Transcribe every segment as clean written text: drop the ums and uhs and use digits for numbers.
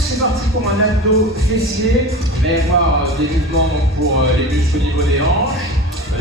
c'est parti pour un abdo fessier. Il va y avoir des mouvements pour les muscles au niveau des hanches,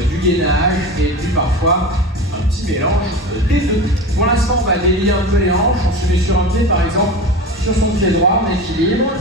du gainage et puis parfois un petit mélange des deux. Pour l'instant, on va délier un peu les hanches. On se met sur un pied par exemple, sur son pied droit, on équilibre.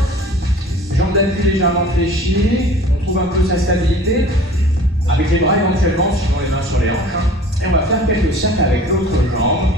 Jambes d'appui légèrement fléchies. On trouve un peu sa stabilité. Avec les bras éventuellement, sinon les mains sur les hanches. Et on va faire quelques cercles avec l'autre jambe.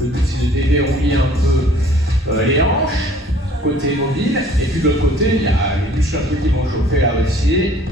Le but c'est de déverrouiller un peu les hanches, côté mobile. Et puis de l'autre côté, il y a les muscles un peu qui vont chauffer là aussi.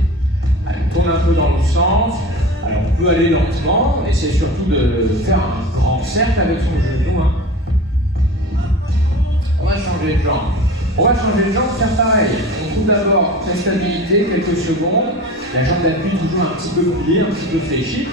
Allez, on tourne un peu dans le sens. Alors on peut aller lentement. On essaie surtout de faire un grand cercle avec son genou. On va changer de jambe. On va changer de jambe, faire pareil. On trouve d'abord la stabilité, quelques secondes. La jambe d'appui toujours un petit peu pliée, un petit peu fléchie.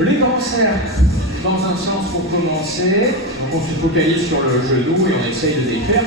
Les grands cercles dans un sens pour commencer. Donc on se focalise sur le genou et on essaye de décrire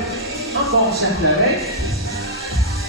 un grand cercle avec.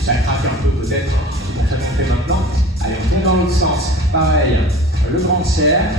Ça craque un peu peut-être, c'est pour ça qu'on fait maintenant. Allez, on tourne dans l'autre sens. Pareil, le grand cercle.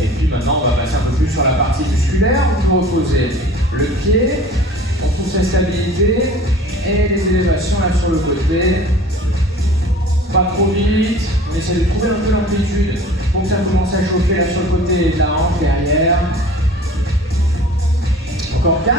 Et puis maintenant, on va passer un peu plus sur la partie musculaire. On peut reposer le pied, on trouve sa stabilité et les élévations là sur le côté. Pas trop vite, on essaie de trouver un peu l'amplitude pour que ça commence à chauffer là sur le côté de la hanche derrière. Encore 4.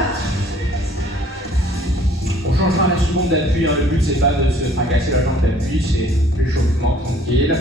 On changera la seconde d'appui. Le but c'est pas de se fracasser la jambe d'appui, c'est l'échauffement tranquille.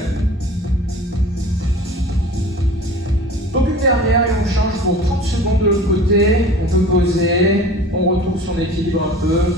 Donc une dernière et on change pour 30 secondes de l'autre côté. On peut poser, on retrouve son équilibre un peu.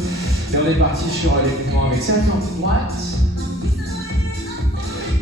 Et on est parti sur les mouvements avec sa jambe droite.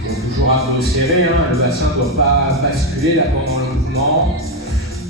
Donc toujours abdos serrés, le bassin ne doit pas basculer là pendant le mouvement.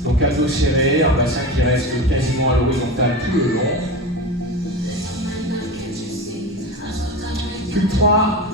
Donc abdos serrés, un bassin qui reste quasiment à l'horizontale tout le long. Plus de 3.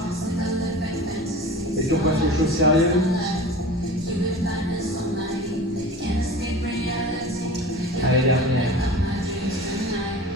Et puis on passe aux choses sérieuses. Allez, dernière.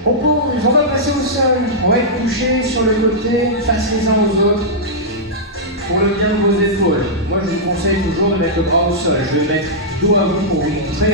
On pose, on va passer au sol. On va être couché sur le côté, face les uns aux autres. Pour le bien de vos épaules. Moi, je vous conseille toujours de mettre le bras au sol. Je vais mettre dos à vous pour vous montrer.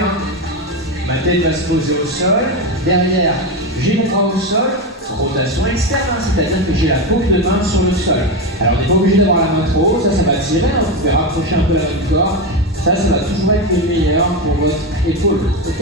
Ma tête va se poser au sol. Derrière, j'ai mon bras au sol. Rotation externe, c'est-à-dire que j'ai la paume de main sur le sol. Alors, on n'est pas obligé d'avoir la main trop haut. Ça va tirer. Vous pouvez rapprocher un peu la main du corps. Ça va toujours être le meilleur pour votre épaule. Ok?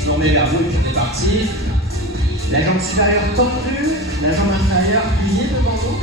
Je me remets vers vous et puis on est parti. La jambe supérieure tendue, la jambe inférieure pliée devant nous.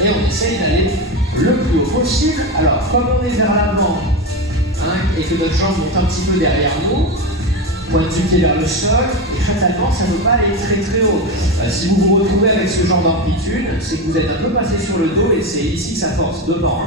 Et on essaye d'aller le plus haut possible. Alors, comme on est vers l'avant et que notre jambe monte un petit peu derrière nous, pointe du pied vers le sol, et fatalement, ça ne peut pas aller très très haut. Si vous vous retrouvez avec ce genre d'amplitude, c'est que vous êtes un peu passé sur le dos et c'est ici que ça force devant.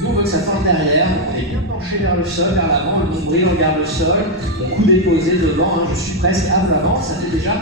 Nous, on veut que ça force derrière. On est bien penché vers le sol, vers l'avant. Le nombril regarde le sol. Mon coude est posé devant. Je suis presque à l'avant. Ça fait déjà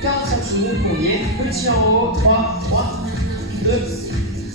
45 secondes qu'on y est. Petit en haut. 3, 2,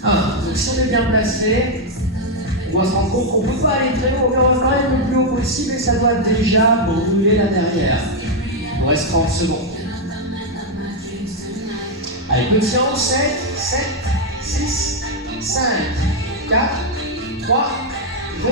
1. Donc si on est bien placé, on doit se rendre compte qu'on ne peut pas aller très haut, mais on va quand même le plus haut possible et ça doit déjà brûler là derrière. Il nous reste 30 secondes. Allez, petit en haut. 7, 6, 5, 4, 3, 2,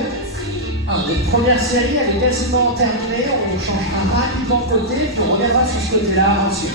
1. Notre première série, elle est quasiment terminée. On changera rapidement de côté, puis on reviendra sur ce côté-là ensuite.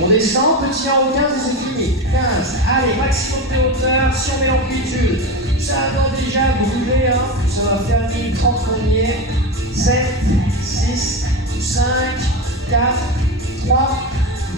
On descend, petit en haut, 15 et c'est fini. 15. Allez, maximum de hauteur, si on met l'amplitude. Ça doit déjà brûler, ça va faire 1 minute 30 qu'on y est. 7, 6, 5, 4, 3,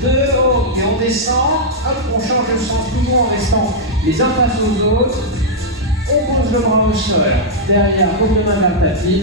2, haut. Et on descend, hop, on change de sens toujours en restant les uns face aux autres. On pose le bras au sol, derrière, paume de main vers le tapis.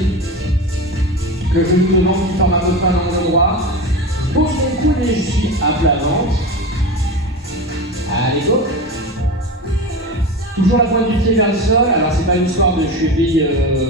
Le genou devant qui forme à peu près l'angle droit. Je pose mon coude et je suis à plat ventre. Allez, go. Toujours la pointe du pied vers le sol. Alors, c'est pas une histoire de cheville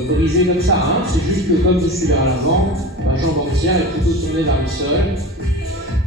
brisée comme ça. C'est juste que comme je suis vers l'avant, ma jambe entière est plutôt tournée vers le sol.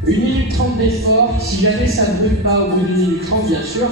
1 minute 30 d'effort. Si jamais ça ne brûle pas au bout d'1 minute 30, bien sûr,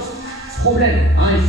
problème.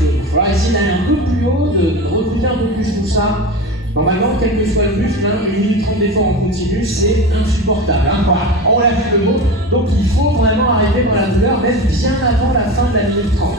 Il faudra essayer d'aller un peu plus haut, de recruter un peu plus tout ça. Normalement, quel que soit le muscle, 1 minute 30 d'effort en continu, c'est insupportable. Voilà, on l'a vu le mot. Donc il faut vraiment arriver dans la douleur, même bien avant la fin de la minute 30.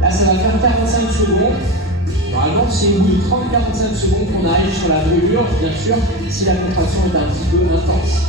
Là, ça va faire 45 secondes. Normalement, c'est au bout de 30-45 secondes qu'on arrive sur la brûlure, bien sûr, si la contraction est un petit peu intense.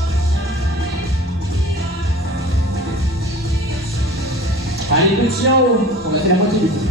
Allez, petit en haut, on a fait la moitié du coup.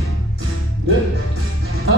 2, 1,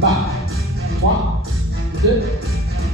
bas. 3, 2,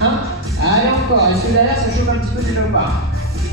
1. Allez, encore. Est-ce que derrière ça chauffe un petit peu déjà ou pas?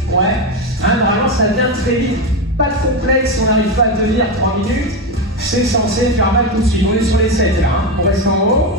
Ouais. Normalement, ça vient très vite. Pas de complexe, on n'arrive pas à tenir 3 minutes. C'est censé faire mal tout de suite. On est sur les 7 là. On reste en haut.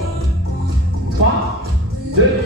3, 2,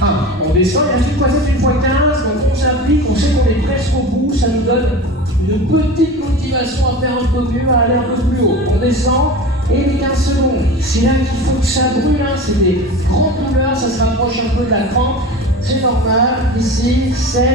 1. On descend, il reste une fois 7, une fois 15. Donc on s'implique, on sait qu'on est presque au bout. Ça nous donne une petite motivation à faire un peu mieux, à aller un peu plus haut. On descend et les 15 secondes. C'est là qu'il faut que ça brûle. Hein. C'est des grandes douleurs, ça se rapproche un peu de la crampe. C'est normal. Ici, 7,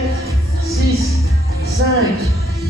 6, 5,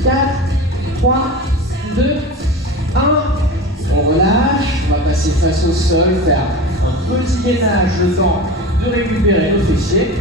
4, 3, 2, 1. On relâche, on va passer face au sol, faire un petit gainage, le temps de récupérer nos fessiers.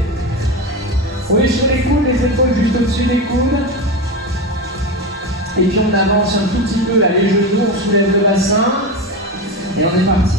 On est sur les coudes, les épaules juste au-dessus des coudes. Et puis on avance un tout petit peu là, les genoux, on soulève le bassin. Et on est parti.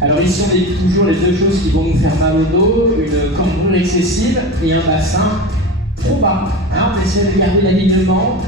Alors ici on évite toujours les deux choses qui vont nous faire mal au dos, une cambrure excessive et un bassin trop bas. Hein, on essaie de garder l'alignement,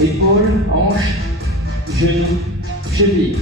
épaules, hanches, genoux, chevilles.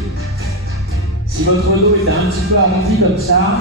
Si votre dos est un petit peu arrondi comme ça,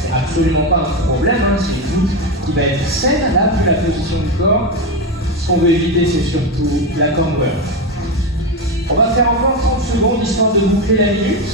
c'est absolument pas un problème, hein, c'est une voûte qui va être saine là, plus la position du corps. Ce qu'on veut éviter, c'est surtout la cambrure. On va faire encore 30 secondes histoire de boucler la minute.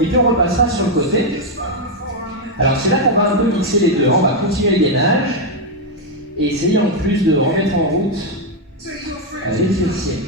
Et puis on repassera sur le côté. Alors c'est là qu'on va un peu mixer les deux. On va continuer le gainage et essayer en plus de remettre en route avec les fessiers.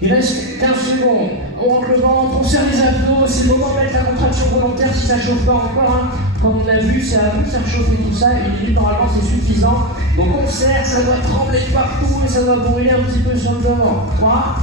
Il reste 15 secondes. On rentre le ventre, on serre les abdos. C'est le moment de mettre la contraction volontaire si ça ne chauffe pas encore. Hein. Comme on a vu, c'est à vous de faire chauffer tout ça. Une minute normalement c'est suffisant. Donc on serre, ça doit trembler partout et ça doit brûler un petit peu sur le devant. 3,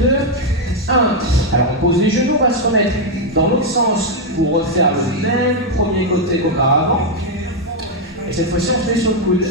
2, 1. Alors on pose les genoux, on va se remettre dans l'autre sens pour refaire le même premier côté qu'auparavant. Et cette fois-ci on se met sur le coude.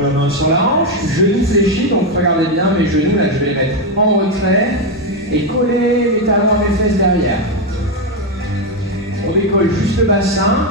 La main sur la hanche, genoux fléchis, donc regardez bien mes genoux là, je vais les mettre en retrait et coller mes talons à mes fesses derrière. On décolle juste le bassin.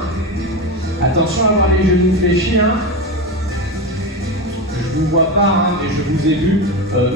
Attention à avoir les genoux fléchis. Hein. Je ne vous vois pas, hein, mais je vous ai vu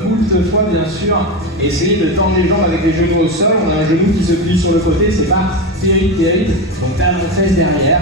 moult fois bien sûr. Essayez de tendre les jambes avec les genoux au sol. On a un genou qui se plie sur le côté, c'est pas terrible. Donc talons fesses derrière.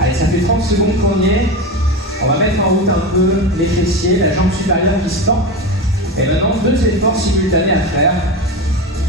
Allez, ça fait 30 secondes qu'on y est. On va mettre en route un peu les fessiers, la jambe supérieure qui se tend. Et maintenant, 2 efforts simultanés à faire.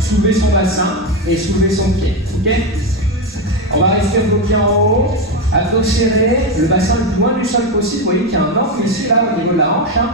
Soulever son bassin et soulever son pied. Ok? On va rester bloqué en haut, abdos serrés, le bassin le plus loin du sol possible. Vous voyez qu'il y a un angle ici, là, au niveau de la hanche. Hein.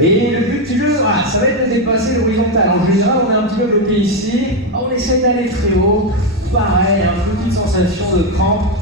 Et le but du jeu, voilà, ça va être de dépasser l'horizontale. En général, on est un petit peu bloqué ici. On essaye d'aller très haut. Pareil, une petite sensation de crampe.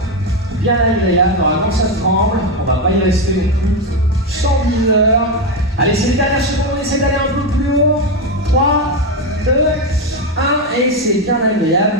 Bien agréable, normalement ça tremble, on va pas y rester non plus 110 heures. Allez, c'est les dernières secondes, on essaie d'aller un peu plus haut. 3, 2, 1, et c'est bien agréable.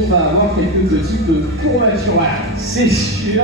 On va avoir quelques petites courbatures, voilà, c'est sûr.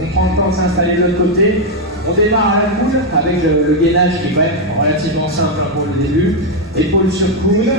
On prend le temps de s'installer de l'autre côté. On démarre à la boule avec le gainage qui est quand même relativement simple pour le début. Épaules sur coude.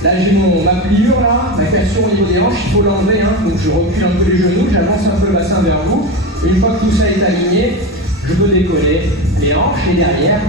Là j'ai ma pliure là, ma cassure au niveau des hanches, il faut l'enlever, hein. Donc je recule un peu les genoux, j'avance un peu le bassin vers vous. Une fois que tout ça est aligné, je peux décoller les hanches et derrière,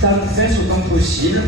talons fesses autant que possible.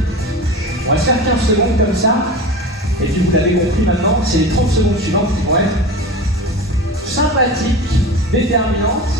On va se faire 15 secondes comme ça. Et puis vous l'avez compris maintenant, c'est les 30 secondes suivantes qui vont être sympathiques, déterminantes.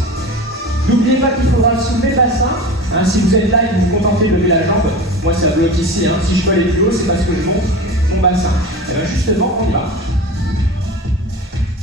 N'oubliez pas qu'il faudra soulever le bassin. Hein, si vous êtes là et que vous vous contentez de lever la jambe, moi ça bloque ici. Hein. Si je peux aller plus haut, c'est parce que je monte mon bassin. Et bien justement, on y va.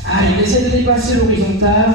Allez, on essaie de dépasser l'horizontale.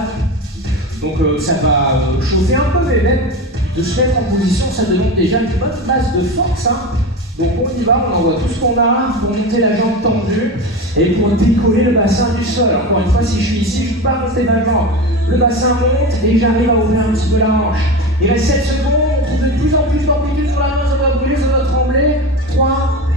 Donc ça va chauffer un peu, mais même de se mettre en position, ça demande déjà une bonne base de force. Hein. Donc on y va, on envoie tout ce qu'on a pour monter la jambe tendue et pour décoller le bassin du sol. Encore une fois, si je suis ici, je ne peux pas monter ma jambe. Le bassin monte et j'arrive à ouvrir un petit peu la hanche. Il reste 7 secondes, on trouve de plus en plus d'amplitude sur la main, ça doit brûler, ça doit trembler. 3,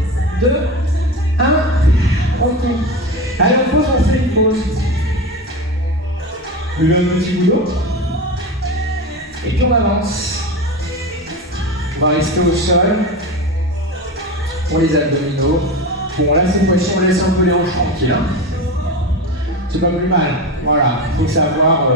2, 1. Ok. Allez, on pose, on fait une pause. Le petit boulot. Et puis on avance. On va rester au sol pour les abdominaux. Bon, là, cette fois-ci, on laisse un peu les hanches tranquilles. Hein. C'est pas plus mal. Voilà, il faut savoir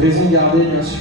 raison garder, bien sûr.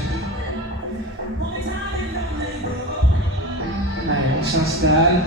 Allez, on s'installe.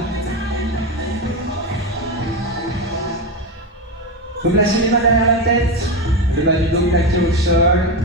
Vous placez les mains derrière la tête, le bas du dos plaqué au sol.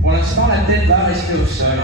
Pour l'instant, la tête va rester au sol.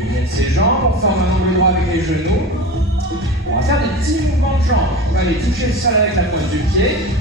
On monte ses jambes, on forme un angle droit avec les genoux. On va faire des petits mouvements de jambes. On va aller toucher le sol avec la pointe du pied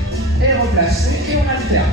et replacer et on alterne.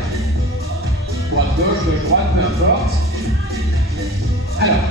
Droite-gauche, gauche-droite, peu importe. Alors,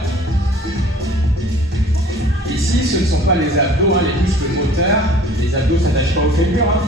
ici, ce ne sont pas les abdos, hein, les muscles moteurs. Les abdos ne s'attachent pas au fémur. Hein.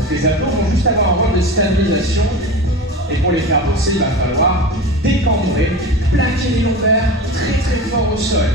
Donc les abdos vont juste avoir un rôle de stabilisation. Et pour les faire bosser, il va falloir décambrer, plaquer les lombaires très très fort au sol.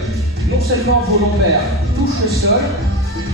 Non seulement vos lombaires touchent le sol,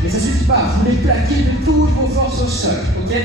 mais ça ne suffit pas. Vous les plaquez de toutes vos forces au sol. Ok?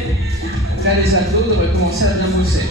Là, les abdos devraient commencer à bien bosser.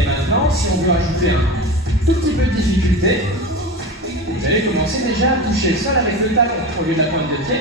Et maintenant, si on veut ajouter un tout petit peu de difficulté, vous allez commencer déjà à toucher le sol avec le talon au lieu de la pointe de pied.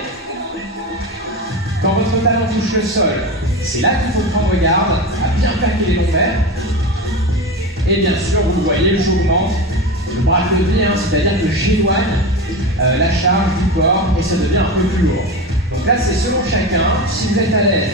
Quand votre talon touche le sol, c'est là qu'il faut prendre garde à bien plaquer les lombaires. Et bien sûr, vous le voyez, j'augmente le bras levé, hein, c'est-à-dire que j'éloigne la charge du corps et ça devient un peu plus lourd. Donc là, c'est selon chacun. Si vous êtes à l'aise,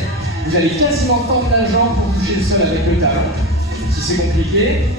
vous allez quasiment tendre la jambe pour toucher le sol avec le talon. Si c'est compliqué,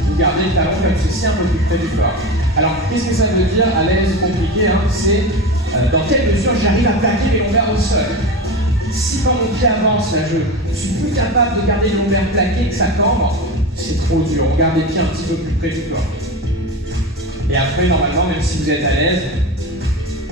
vous gardez le talon comme ceci un peu plus près du corps. Alors, qu'est-ce que ça veut dire à l'aise compliqué, hein, c'est dans quelle mesure j'arrive à plaquer les lombaires au sol. Si quand mon pied avance, là, je suis plus capable de garder les lombaires plaqués, que ça cambre, c'est trop dur. On garde les pieds un petit peu plus près du corps. Et après, normalement, même si vous êtes à l'aise,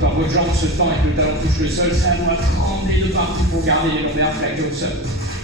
quand votre jambe se tend et que le talon touche le sol, ça doit trembler de partout pour garder les lombaires plaqués au sol.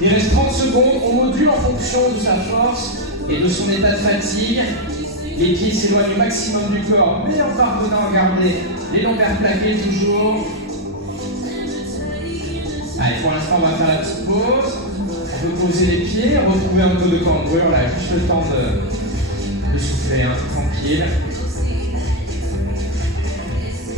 Il reste 30 secondes, on module en fonction de sa force et de son état de fatigue. Les pieds s'éloignent au maximum du corps, mais en parvenant à garder les lombaires plaqués toujours. Allez, pour l'instant, on va faire la petite pause. On peut poser les pieds, retrouver un peu de cambrure, là, juste le temps de souffler, hein, tranquille.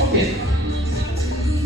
Ok.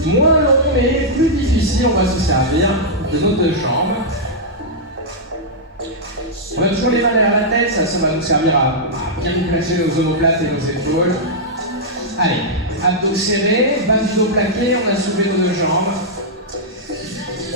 Moins long, mais plus difficile, on va se servir de nos deux jambes. On a toujours les mains derrière la tête, ça va nous servir à bien nous placer nos omoplates et nos épaules. Allez, abdos serrés, bas du dos plaqué, on a soulevé nos deux jambes.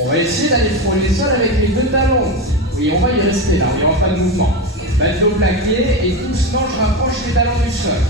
On va essayer d'aller frôler le sol avec les deux talons. Oui, on va y rester là, il n'y aura pas de mouvement. Bas du dos plaqué et doucement je rapproche les talons du sol.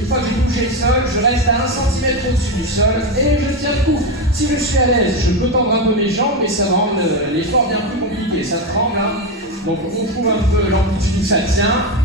Une fois que j'ai touché le sol, je reste à 1 cm au-dessus du sol et je tiens le coup. Si je suis à l'aise, je peux tendre un peu mes jambes, mais ça va rendre l'effort bien plus compliqué. Ça tremble, hein. Donc on trouve un peu l'amplitude où ça tient.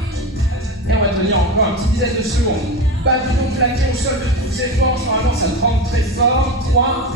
Et on va tenir encore une petite dizaine de secondes. Bas du dos plaqué au sol de toutes ses forces. Normalement, ça tremble très fort. 3,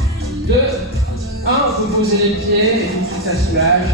2, 1. On peut poser les pieds et tout de suite ça soulage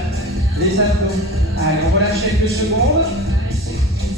les abdos. Allez, on relâche quelques secondes.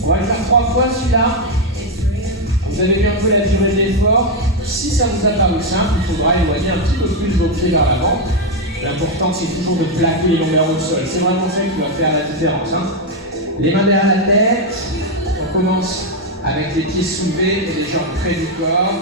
On va le faire 3 fois celui-là. Vous avez vu un peu la durée de l'effort. Si ça vous a paru simple, il faudra éloigner un petit peu plus vos pieds vers l'avant. L'important, c'est toujours de plaquer les lombaires au sol. C'est vraiment ça qui va faire la différence. Hein. Les mains derrière la tête. On commence avec les pieds soulevés et les jambes près du corps.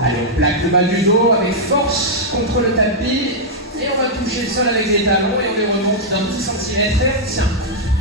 Allez, on plaque le bas du dos avec force contre le tapis. Et on va toucher le sol avec les talons et on les remonte d'un petit centimètre et on tient.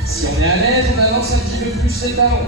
Si on est à l'aise, on avance un petit peu plus les talons.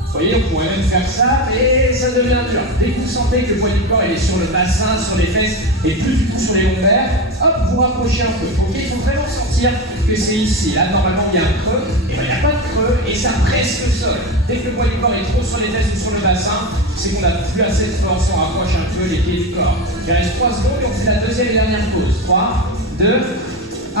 Vous voyez, on pourrait même faire ça, mais ça devient dur. Dès que vous sentez que le poids du corps il est sur le bassin, sur les fesses, et plus du tout sur les lombaires, hop, vous rapprochez un peu. Ok, il faut vraiment sentir que c'est ici. Là, normalement, il y a un creux, et bien il n'y a pas de creux, et ça presse le sol. Dès que le poids du corps est trop sur les fesses ou sur le bassin, c'est qu'on n'a plus assez de force, on rapproche un peu les pieds du corps. Il reste 3 secondes et on fait la deuxième et dernière pause. 3, 2, 1.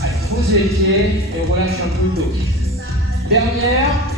Allez, pose les pieds et on relâche un peu le dos. Dernière.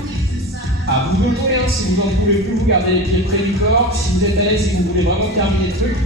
À vous de jouer, hein, si vous n'en pouvez plus, vous gardez les pieds près du corps. Si vous êtes à l'aise et que vous voulez vraiment terminer le truc,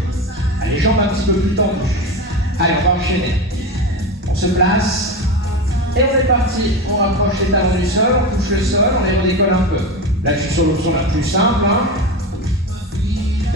les jambes un petit peu plus tendues. Allez, on va enchaîner. On se place et on est parti. On rapproche les talons du sol, on touche le sol, on les redécolle un peu. Là, je suis sur l'option la plus simple. Hein.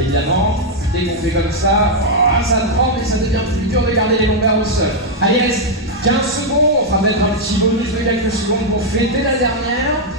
Évidemment, dès qu'on fait comme ça, ça tremble et ça devient plus dur de garder les lombaires au sol. Allez, reste 15 secondes. On va mettre un petit bonus de quelques secondes pour fêter la dernière.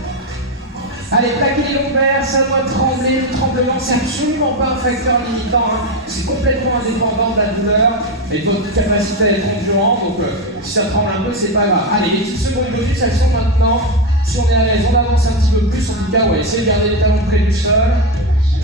Allez, plaquez les lombaires, ça doit trembler. Le tremblement, c'est absolument pas un facteur limitant. Hein. C'est complètement indépendant de la douleur et de votre capacité à être endurant. Donc, si ça tremble un peu, c'est pas grave. Allez, les petites secondes bonus, elles sont maintenant. Si on est à l'aise, on avance un petit peu plus. En tout cas, ouais, essayez de garder le talon près du sol.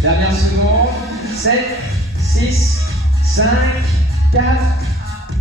Dernière seconde. 7, 6, 5, 4,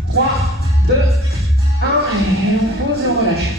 3, 2, 1. Et on pose et on relâche.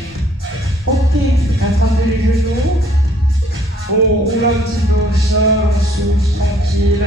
Ok, attrapez les genoux. On roule un petit peu au sol, on souffle tranquille.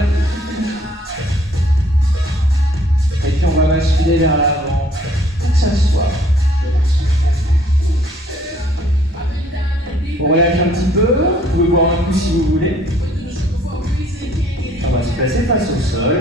Et puis on va basculer vers l'avant pour que ça soit. On relâche un petit peu, vous pouvez boire un coup si vous voulez. On va se placer face au sol.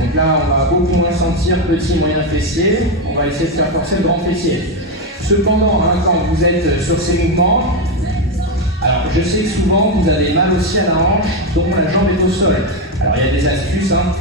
Donc là, on va beaucoup moins sentir petit moyen fessier. On va essayer de faire forcer le grand fessier. Cependant, hein, quand vous êtes sur ces mouvements, alors je sais que souvent vous avez mal aussi à la hanche, dont la jambe est au sol. Alors il y a des astuces, hein.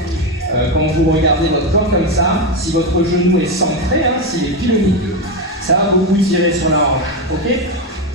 Quand vous regardez votre corps comme ça, si votre genou est centré, hein, s'il est pile au milieu, ça va beaucoup tirer sur la hanche. Ok?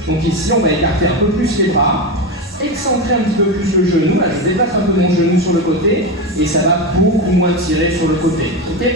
Donc ici on va écarter un peu plus les bras, excentrer un petit peu plus le genou. Là je déplace un peu mon genou sur le côté et ça va beaucoup moins tirer sur le côté. Ok?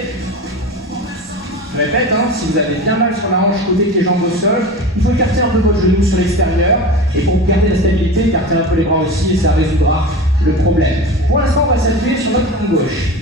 Je répète, hein, si vous avez bien mal sur la hanche côté avec les jambes au sol, il faut écarter un peu votre genou sur l'extérieur. Et pour garder la stabilité, écarter un peu les bras aussi et ça résoudra le problème. Pour l'instant, on va s'appuyer sur notre jambe gauche.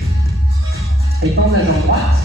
Étendre la jambe droite.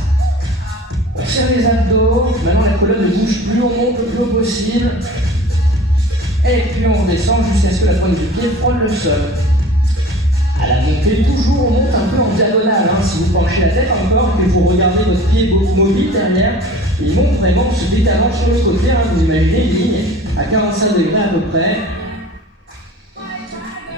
On serre les abdos. Maintenant, la colonne ne bouge plus. On monte le plus haut possible. Et puis on redescend jusqu'à ce que la pointe du pied frôle le sol. À la montée, toujours on monte un peu en diagonale. Hein. Si vous penchez la tête encore, que vous regardez votre pied mobile derrière, il monte vraiment se décalant sur le côté. Hein. Vous imaginez une ligne à 45 degrés à peu près.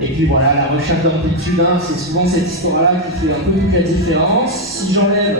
Et puis voilà, la recherche d'amplitude, hein, c'est souvent cette histoire-là qui fait un peu toute la différence. Si j'enlève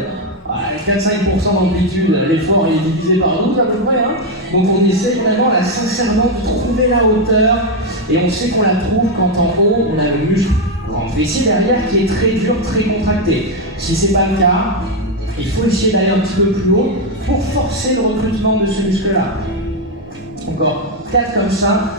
4-5% d'amplitude, l'effort est divisé par 12 à peu près. Hein. Donc on essaie vraiment là, sincèrement de trouver la hauteur. Et on sait qu'on la trouve quand en haut, on a le muscle grand fessier derrière qui est très dur, très contracté. Si ce n'est pas le cas, il faut essayer d'aller un petit peu plus haut pour forcer le recrutement de ce muscle-là. Encore 4 comme ça.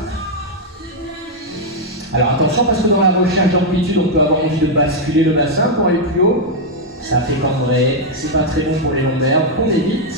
Alors attention parce que dans la recherche d'amplitude, on peut avoir envie de basculer le bassin pour aller plus haut. Ça fait cambrer, c'est pas très bon pour les lombaires, on évite.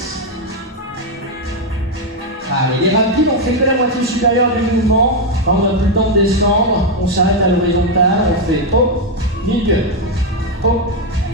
Allez, les rapides, on fait que la moitié supérieure du mouvement. Quand on n'a plus le temps de descendre, on s'arrête à l'horizontale, on fait haut,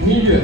milieu,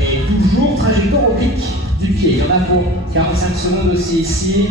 et toujours trajectoire oblique du pied. Il y en a pour 45 secondes aussi ici.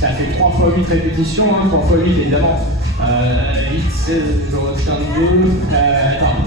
Ça fait 3 x 8 répétitions, hein, 3 x 8 évidemment. 8, 16, je retiens 2. Attends.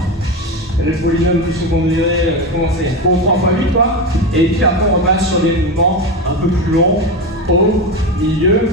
Le polynôme du second degré, comment c'est? Pour 3 x 8 quoi. Et puis après on repasse sur des mouvements un peu plus longs. Au milieu.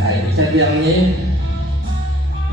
Allez, les 4 derniers.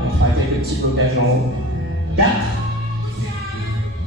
On fera quelques petits blocages en haut. 4,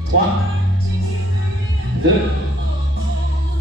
3, 2.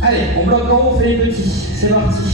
Allez, on bloque en haut, on fait les petits. C'est parti.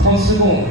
30 secondes.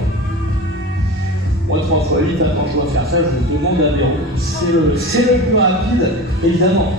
Moi, 3 x 8, attends, je dois faire ça, je vous demande à 0. C'est le plus rapide, évidemment.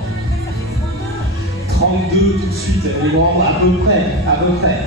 32 tout de suite, les grands bras, à peu près.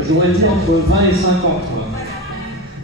J'aurais dit entre 20 et 50. Quoi.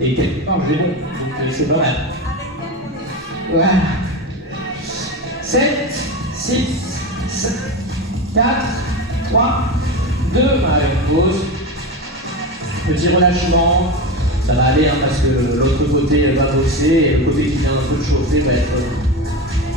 Et quelque part, j'ai bon, donc c'est pas mal. Voilà. 7, 6, 5, 4, 3, 2, avec pause. Petit relâchement. Ça va aller hein, parce que l'autre côté elle va bosser et le côté qui vient un peu de chauffer va être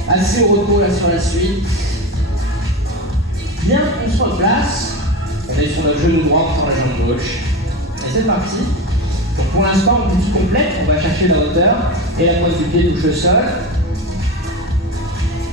assez au repos là sur la suite. Bien, on se replace. On est sur notre genou droit, sur la jambe gauche. Et c'est parti. Donc pour l'instant, on petit complète, on va chercher la hauteur et la pointe du pied touche le sol.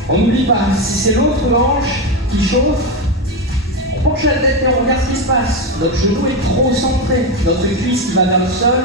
On n'oublie pas, si c'est l'autre hanche qui chauffe, on penche la tête et on regarde ce qui se passe. Notre genou est trop centré, notre cuisse qui va vers le sol,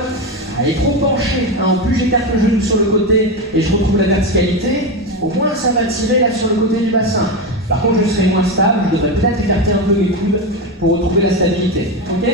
elle est trop penchée. Hein, plus j'écarte le genou sur le côté et je retrouve la verticalité, au moins ça va tirer là sur le côté du bassin. Par contre, je serai moins stable, je devrais peut-être écarter un peu mes coudes pour retrouver la stabilité. Ok?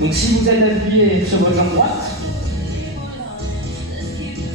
Donc si vous êtes appuyé sur votre jambe droite,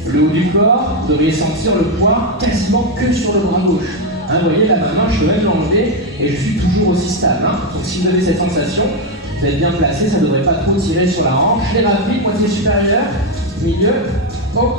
le haut du corps, vous devriez sentir le poids quasiment que sur le bras gauche. Hein, vous voyez, là maintenant, je peux même l'enlever et je suis toujours aussi stable. Hein. Donc si vous avez cette sensation, vous êtes bien placé, ça ne devrait pas trop tirer sur la hanche. Les rapides, moitié supérieure, milieu, haut,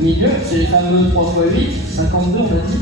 milieu, c'est les fameux 3 x 8, 52 on a dit.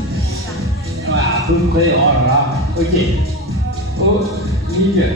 Voilà, à peu près, oh là là, ok. Haut, milieu.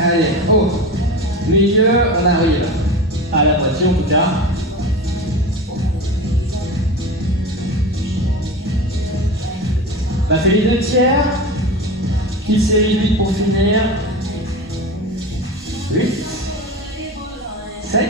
Allez, haut, milieu, on arrive à la moitié en tout cas. On a fait les 2 tiers. Petite série 8 pour finir. 8, 7,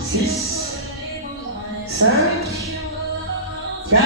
6, 5, 4.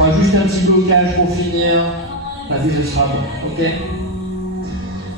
On fera juste un petit blocage pour finir. La vie, ce sera bon, ok?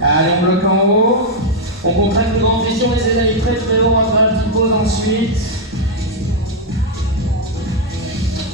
Allez, on bloque en haut. On contracte le grand flexion, on essaie d'aller très très haut. On va faire une petite pause ensuite.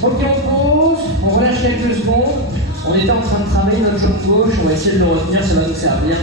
Ok, on pose, on relâche quelques secondes. On était en train de travailler notre jambe gauche, on va essayer de le retenir, ça va nous servir.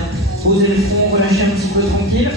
Posez le front, relâchez un petit peu tranquille.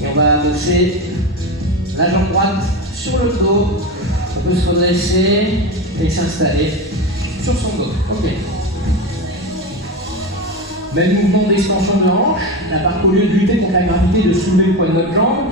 Et on va bosser la jambe droite sur le dos. On peut se redresser et s'installer sur son dos. Ok. Même mouvement d'extension de hanche. Là, par au lieu de lutter contre la gravité, de soulever le poids de notre jambe,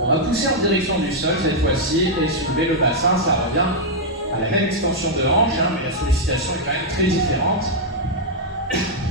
on va pousser en direction du sol cette fois-ci et soulever le bassin, ça revient à la même extension de hanche, hein, mais la sollicitation est quand même très différente.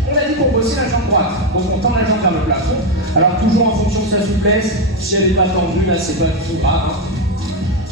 On a dit pour bosser la jambe droite, donc on tend la jambe vers le plafond. Alors toujours en fonction de sa souplesse, si elle n'est pas tendue, là c'est pas tout grave. Hein.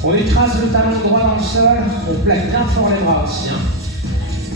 On écrase le talon droit dans le sol, on plaque bien fort les bras aussi. Hein.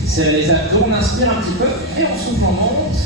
C'est les abdos, on inspire un petit peu et on souffle, on monte.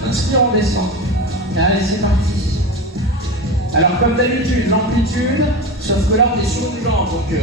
On inspire, on descend. Allez, c'est parti. Alors comme d'habitude, l'amplitude, sauf que là on est sur une jambe, donc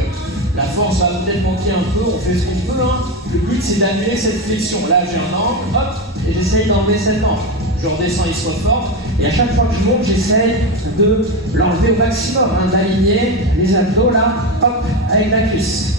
la force va peut-être manquer un peu, on fait ce qu'on peut. Hein. Le but c'est d'annuler cette flexion. Là j'ai un angle, hop, et j'essaye d'enlever cet angle. Je redescends, il se reforme, et à chaque fois que je monte, j'essaye de l'enlever au maximum, hein, d'aligner les abdos là, hop, avec la cuisse.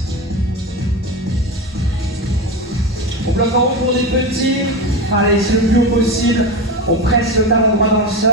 On bloque en haut pour des petits, allez, c'est le plus haut possible, on presse le talon droit dans le sol.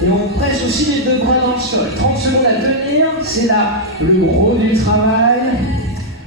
Et on presse aussi les 2 bras dans le sol. 30 secondes à tenir, c'est là le gros du travail.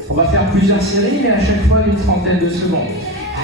On va faire plusieurs séries, mais à chaque fois d'une trentaine de secondes.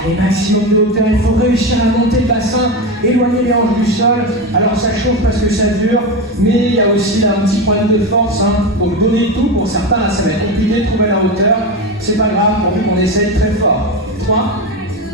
Allez, maximum de hauteur, il faut réussir à monter le bassin, éloigner les hanches du sol. Alors ça chauffe parce que ça dure, mais il y a aussi là, un petit problème de force. Hein. Donc donnez tout, pour certains, là, ça va être compliqué de trouver la hauteur. C'est pas grave, pourvu qu'on essaye très fort. 3,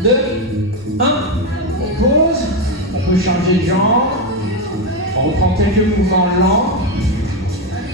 2, 1, on pose, on peut changer de jambe. On reprend quelques mouvements lents.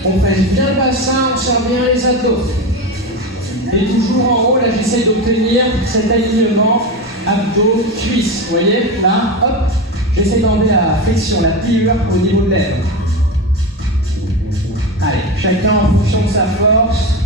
On presse bien le bassin, on serre bien les abdos. Et toujours en haut, là j'essaie d'obtenir cet alignement abdos-cuisses. Vous voyez, là, hop, j'essaie d'enlever la flexion, la pliure au niveau de l'aine. Allez, chacun en fonction de sa force.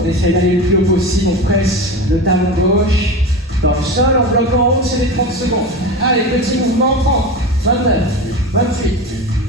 On essaie d'aller le plus haut possible, on presse le talon gauche dans le sol, on bloque en haut, c'est les 30 secondes. Allez, petit mouvement, 30, 29. 28,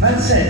27,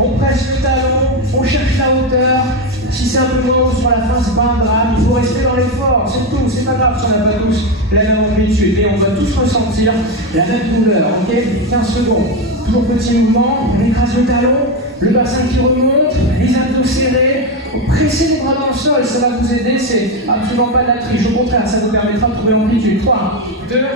on presse le talon, on cherche la hauteur. Si c'est un peu long sur la fin, c'est pas un drame, il faut rester dans l'effort, c'est tout, c'est pas grave si on n'a pas tous la même amplitude, mais on va tous ressentir la même douleur, ok? 15 secondes, toujours petit mouvement, on écrase le talon, le bassin qui remonte, les abdos serrés, pressez les bras dans le sol, ça va vous aider, c'est absolument pas de la triche, au contraire, ça vous permettra de trouver l'amplitude. 3, 2, 1,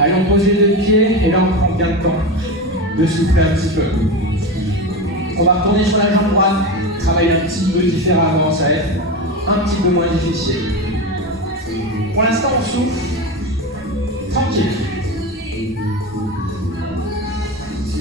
allez, on pose les 2 pieds, et là on prend bien le temps de souffler un petit peu. On va retourner sur la jambe droite, travailler un petit peu différemment, ça va être un petit peu moins difficile. Pour l'instant, on souffle tranquille.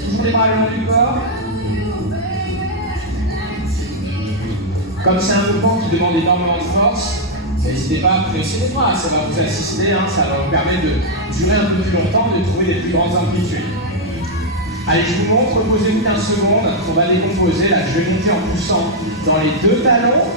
Toujours les bras le long du corps. Comme c'est un mouvement qui demande énormément de force, n'hésitez pas à presser les bras, ça va vous assister, hein, ça va vous permettre de durer un peu plus longtemps, de trouver des plus grandes amplitudes. Allez, je vous montre, reposez-vous 15 secondes, on va décomposer, là je vais monter en poussant dans les 2 talons.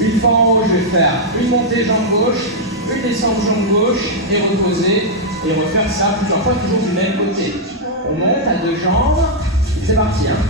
Une fois en haut, je vais faire une montée jambe gauche, une descente jambe gauche, et reposer, et refaire ça plusieurs fois, toujours du même côté. On monte à 2 jambes, c'est parti. Hein.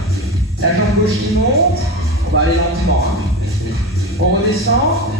La jambe gauche qui monte, on va aller lentement. Hein. On redescend.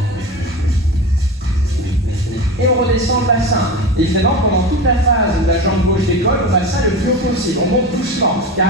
et on redescend le bassin. Évidemment, pendant toute la phase où la jambe gauche décolle, on va ça le plus haut possible. On monte doucement. 4,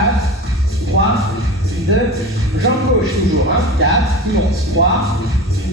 3, 2, jambe gauche toujours. 4, qui monte. 3,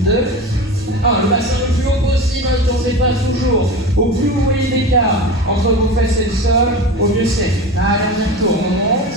2, 1. Le bassin le plus haut possible, ne tournez pas toujours. Au plus vous voyez l'écart entre vos fesses et le sol, au mieux c'est. Allez, on retourne, on monte.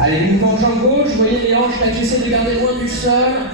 Allez, mouvement jambe gauche, vous voyez les hanches là, j'essaie de garder loin du sol.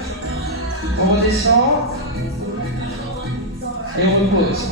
On redescend. Et on repose.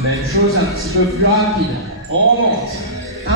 Même chose, un petit peu plus rapide. On monte. 1,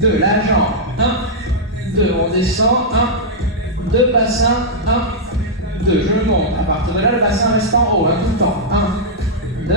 2, la jambe. 1, 2, on descend. 1, 2, bassin. 1, 2, je monte. À partir de là, le bassin reste en haut, tout le temps. 1, 2,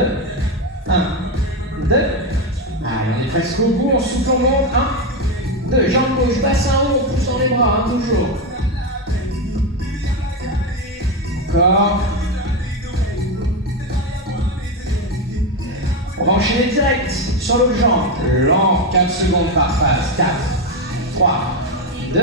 1, 2. Allez, on est presque au bout, on souffle, on monte. 1, 2, jambe gauche, bassin haut, on pousse dans les bras, toujours. Encore. On va enchaîner direct sur l'autre jambe. Lent, 4 secondes par phase. 4, 3, 2,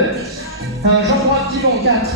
1. Jambe droite qui monte. 4,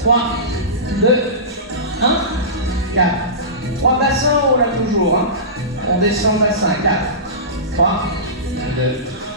3, 2, 1, 4. 3 bassins en haut là toujours. On descend le bassin. 4, 3, 2.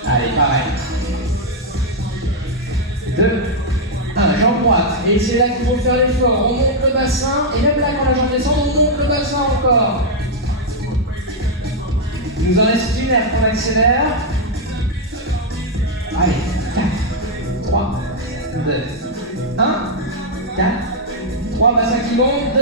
Allez, pareil. 2, 1. Jambe droite. Et c'est là qu'il faut faire l'effort. On monte le bassin. Et même là, quand la jambe descend, on monte le bassin encore. Il nous en reste une, après on accélère. Allez, 4, 3, 2, 1, 4, 3, bassin qui monte, 2,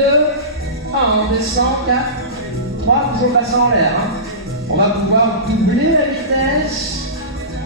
1, on descend, 4, 3, toujours bassin en l'air. On va pouvoir doubler la vitesse,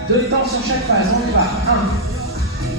2 temps sur chaque phase, on y va.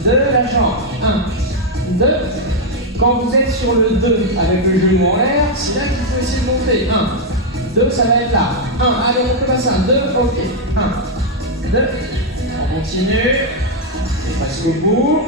1, 2, la jambe, 1, 2. Quand vous êtes sur le 2 avec le genou en l'air, c'est là qu'il faut essayer de monter. 1, 2, ça va être là. 1, allez, on monte le bassin. 2, ok. 1, 2. On continue. Et presque au bout.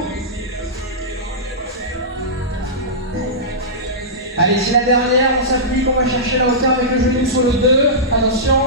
Allez, c'est la dernière. On s'appuie, on va chercher la hauteur avec le genou sur le 2. Attention.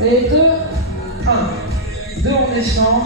1 et 2. 1. 2, on descend.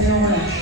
Et on relâche.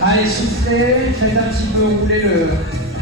Allez, soufflez. Faites un petit peu rouler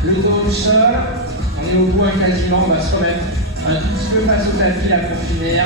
le dos au sol. On est au bout quasiment. On va se remettre un tout petit peu face au tapis là pour finir.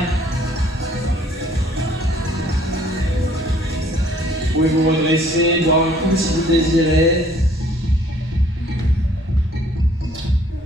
Vous pouvez vous redresser, boire un coup si vous désirez.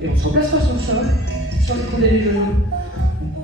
Et on se replacera sur le sol, sur les coudes et les genoux.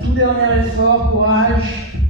Tout dernier effort, courage.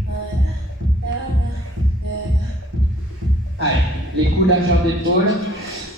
Allez, les coudes largeur d'épaule.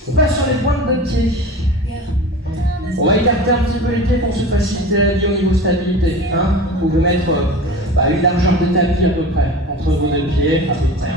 On passe sur les pointes de pied. On va écarter un petit peu les pieds pour se faciliter la vie au niveau stabilité. Vous pouvez mettre une largeur de tapis à peu près, entre vos deux pieds, à peu près.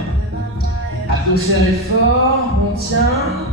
Abdos serrés fort, on tient.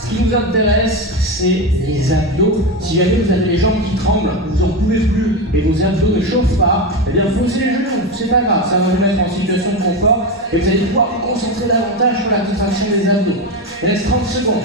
Ce qui nous intéresse, c'est les abdos. Si jamais vous avez les jambes qui tremblent, vous n'en pouvez plus et vos abdos ne chauffent pas, eh bien posez les genoux, c'est pas grave, ça va vous mettre en situation de confort et vous allez pouvoir vous concentrer davantage sur la contraction des abdos. Il reste 30 secondes.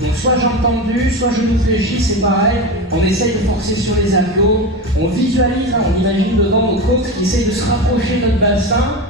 Donc soit jambes tendues, soit genoux fléchis, c'est pareil. On essaye de forcer sur les abdos. On visualise, on imagine devant nos côtes qui essayent de se rapprocher de notre bassin.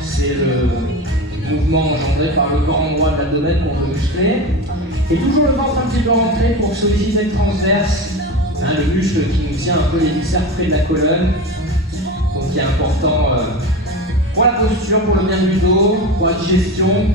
C'est le mouvement engendré par le corps droit de l'abdomen qu'on veut muscler. Et toujours le ventre un petit peu rentré pour solliciter le transverse. Le muscle qui nous tient un peu les viscères près de la colonne. Donc qui est important pour la posture, pour le bien du dos, pour la digestion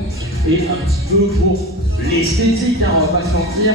et un petit peu pour l'esthétique, on va pas se mentir.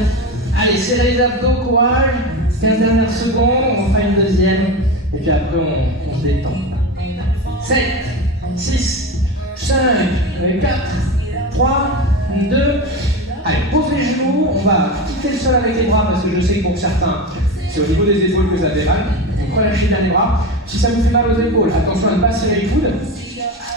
Allez, serrez les abdos, courage. 15 dernières secondes, on fera une deuxième. Et puis après, on se détend. 7, 6, 5, 4, 3, 2. Allez, pose les genoux. On va quitter le sol avec les bras parce que je sais que pour certains, c'est au niveau des épaules que ça fait mal. Donc relâchez bien les bras. Si ça vous fait mal aux épaules, attention à ne pas serrer les coudes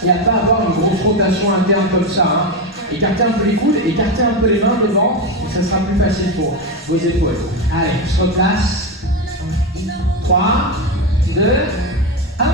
et à ne pas avoir une grosse rotation interne comme ça. Écartez un peu les coudes, écartez un peu les mains devant, et ça sera plus facile pour vos épaules. Allez, on se replace. 3, 2, 1.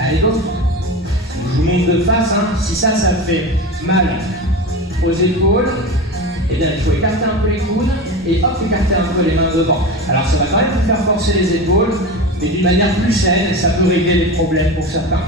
Allez, go. Je vous montre de face, si ça fait mal aux épaules, eh bien il faut écarter un peu les coudes et hop, écarter un peu les mains devant. Alors ça va quand même vous faire forcer les épaules, mais d'une manière plus saine, et ça peut régler les problèmes pour certains.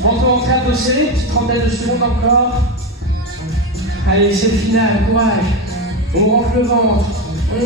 Rentrez en train de serrer, petite trentaine de secondes encore. Allez, c'est le final, courage. On rentre le ventre,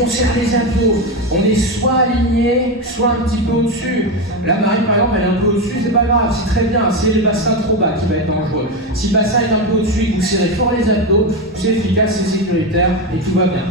on serre les abdos, on est soit aligné, soit un petit peu au-dessus. La Marine par exemple, elle est un peu au-dessus, c'est pas grave, c'est très bien, c'est le bassin trop bas qui va être dangereux. Si le bassin est un peu au-dessus et que vous serrez fort les abdos, c'est efficace, c'est sécuritaire et tout va bien.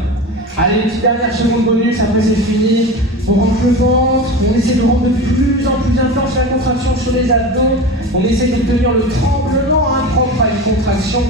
Allez, une petite dernière seconde bonus, après c'est fini. On rentre le ventre, on essaie de rendre de plus en plus intense la contraction sur les abdos. On essaie d'obtenir le tremblement propre à une contraction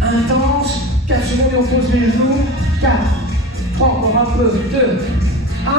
intense. 4 secondes et on pose les genoux. 4, 3, encore un peu, 2, 1.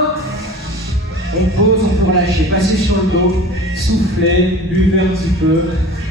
On pose, on peut relâcher, passer sur le dos, souffler, buvez un petit peu.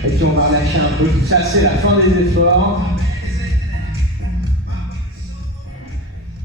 Et puis on va relâcher un peu. Tout ça, c'est la fin des efforts.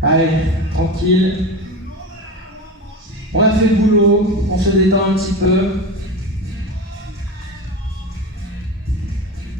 Allez, tranquille. On a fait le boulot, on se détend un petit peu.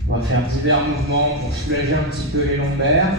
On va faire divers mouvements pour soulager un petit peu les lombaires.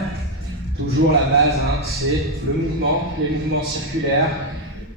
Toujours la base, hein, c'est le mouvement, les mouvements circulaires.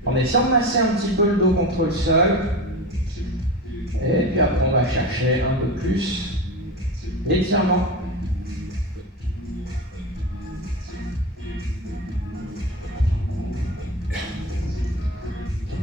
On essaie de masser un petit peu le dos contre le sol. Et puis après, on va chercher un peu plus l'étirement.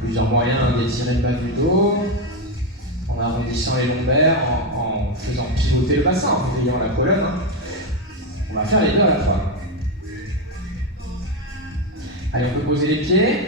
Plusieurs moyens d'étirer le bas du dos, en arrondissant les lombaires, en faisant pivoter le bassin, en pliant la colonne. Hein. On va faire les deux à la fois. Allez, on peut poser les pieds.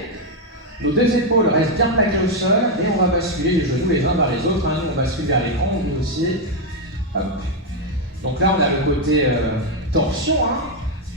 Nos deux épaules restent bien plaquées au sol et on va basculer les genoux les uns vers les autres. Hein. Nous, on bascule vers l'écran, nous aussi. Hop. Donc là, on a le côté torsion. Hein.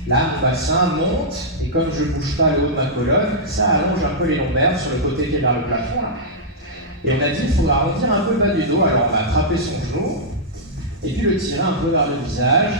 Là, mon bassin monte, et comme je ne bouge pas le haut de ma colonne, ça allonge un peu les lombaires sur le côté qui est vers le plafond. Là. Et on a dit qu'il faudra arrondir un peu le bas du dos, alors on va attraper son genou, et puis le tirer un peu vers le visage.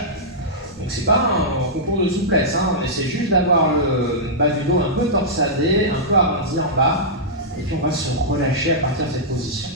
Donc c'est pas un concours de souplesse, hein. On essaie juste d'avoir le bas du dos un peu torsadé, un peu arrondi en bas, et puis on va se relâcher à partir de cette position.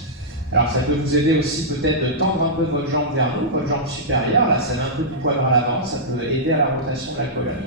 Alors ça peut vous aider aussi peut-être de tendre un peu votre jambe vers nous, votre jambe supérieure, là ça met un peu du poids vers l'avant, ça peut aider à la rotation de la colonne.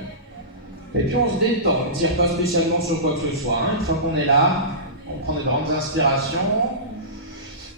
Et puis on se détend, on ne tire pas spécialement sur quoi que ce soit, hein. Une fois qu'on est là, on prend de grandes inspirations,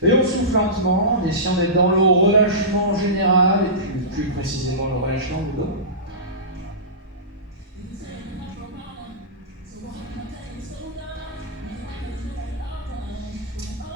et on souffle lentement, en essayant d'être dans le relâchement général, et puis plus précisément le relâchement du dos.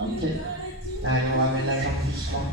Ok. Allez, on ramène la jambe doucement.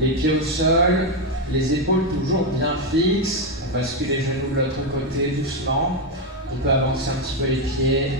Les pieds au sol, les épaules toujours bien fixes. On bascule les genoux de l'autre côté doucement. On peut avancer un petit peu les pieds.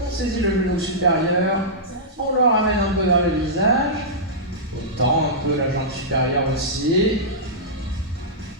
On saisit le genou supérieur. On le ramène un peu vers le visage. On tend un peu la jambe supérieure aussi.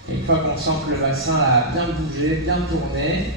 Et une fois qu'on sent que le bassin a bien bougé, bien tourné,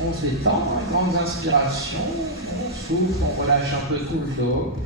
on se détend, grandes inspirations, on souffle, on relâche un peu tout le dos.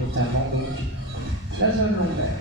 Notamment donc la zone lombaire.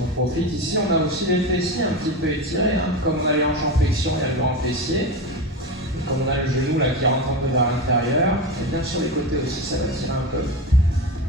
On profite ici, on a aussi les fessiers un petit peu étirés, hein. Comme on a les hanches en flexion, il y a le grand fessier. Et comme on a le genou là qui rentre un peu vers l'intérieur, et bien sur les côtés aussi, ça va tirer un peu.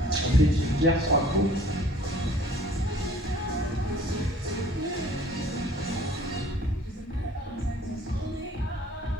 On fait une pierre 3 coups.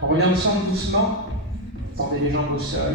On revient au centre doucement, tendez les jambes au sol,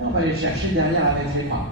et on va aller chercher derrière avec les bras.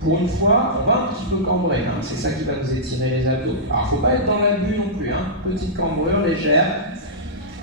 Pour une fois, on va un petit peu cambrer, hein. C'est ça qui va nous étirer les abdos. Alors, il ne faut pas être dans l'abus non plus, hein. Petite cambrure légère.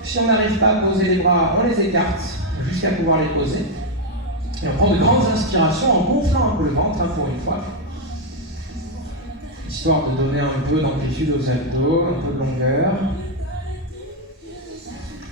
Si on n'arrive pas à poser les bras, on les écarte jusqu'à pouvoir les poser. Et on prend de grandes inspirations en gonflant un peu le ventre, hein, pour une fois. Histoire de donner un peu d'amplitude aux abdos, un peu de longueur.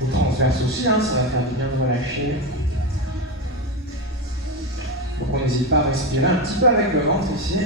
Au transverse aussi, hein, ça va faire du bien de relâcher. Donc on n'hésite pas à respirer un petit peu avec le ventre ici.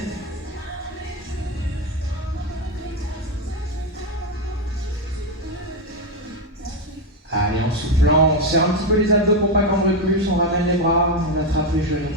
Allez, en soufflant, on serre un petit peu les abdos pour pas cambrer plus, on ramène les bras, on attrape les genoux.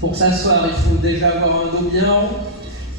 Pour s'asseoir, il faut déjà avoir un dos bien rond.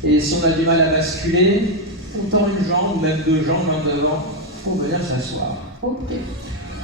Et si on a du mal à basculer, on tend une jambe, ou même deux jambes, main devant, pour venir s'asseoir. Ok.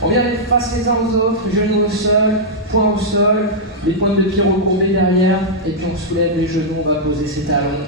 On vient les face les uns aux autres, genoux au sol, poings au sol, les pointes de pied recourbées derrière, et puis on soulève les genoux, on va poser ses talons.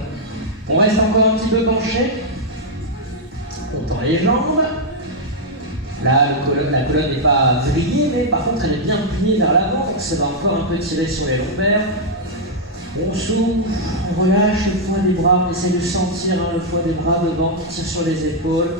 On reste encore un petit peu penché. On tend les jambes. Là, la colonne n'est pas vrillée, mais par contre, elle est bien pliée vers l'avant, donc ça va encore un peu tirer sur les lombaires. On s'ouvre, on relâche le poids des bras, on essaie de sentir le poids des bras devant qui tire sur les épaules.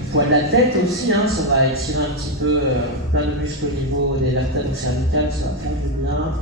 Le poids de la tête aussi, ça va étirer un petit peu plein de muscles au niveau des vertèbres cervicales, ça va faire du bien.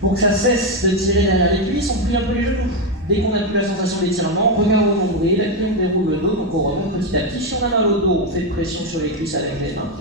Pour que ça cesse de tirer derrière les cuisses, on plie un peu les genoux. Dès qu'on n'a plus la sensation d'étirement, on regarde au nombril, et puis on déroule le dos, donc on remonte petit à petit. Si on a mal au dos, on fait de pression sur les cuisses avec les mains.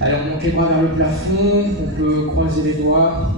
Allez, on monte les bras vers le plafond, on peut croiser les doigts,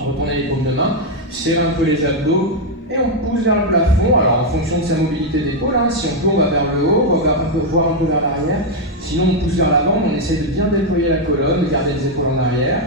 retourner les paumes de main, serrer un peu les abdos, et on pousse vers le plafond. Alors en fonction de sa mobilité d'épaule, si on peut, on va vers le haut, on va voir un peu vers l'arrière. Sinon, on pousse vers l'avant, on essaie de bien déployer la colonne, de garder les épaules en arrière.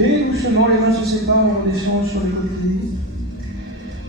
Et doucement, les mains se séparent, on redescend sur les côtés.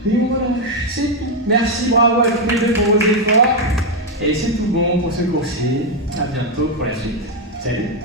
Et on relâche, c'est tout. Merci, bravo à tous les deux pour vos efforts. Et c'est tout bon pour ce cours-ci. À bientôt pour la suite. Salut!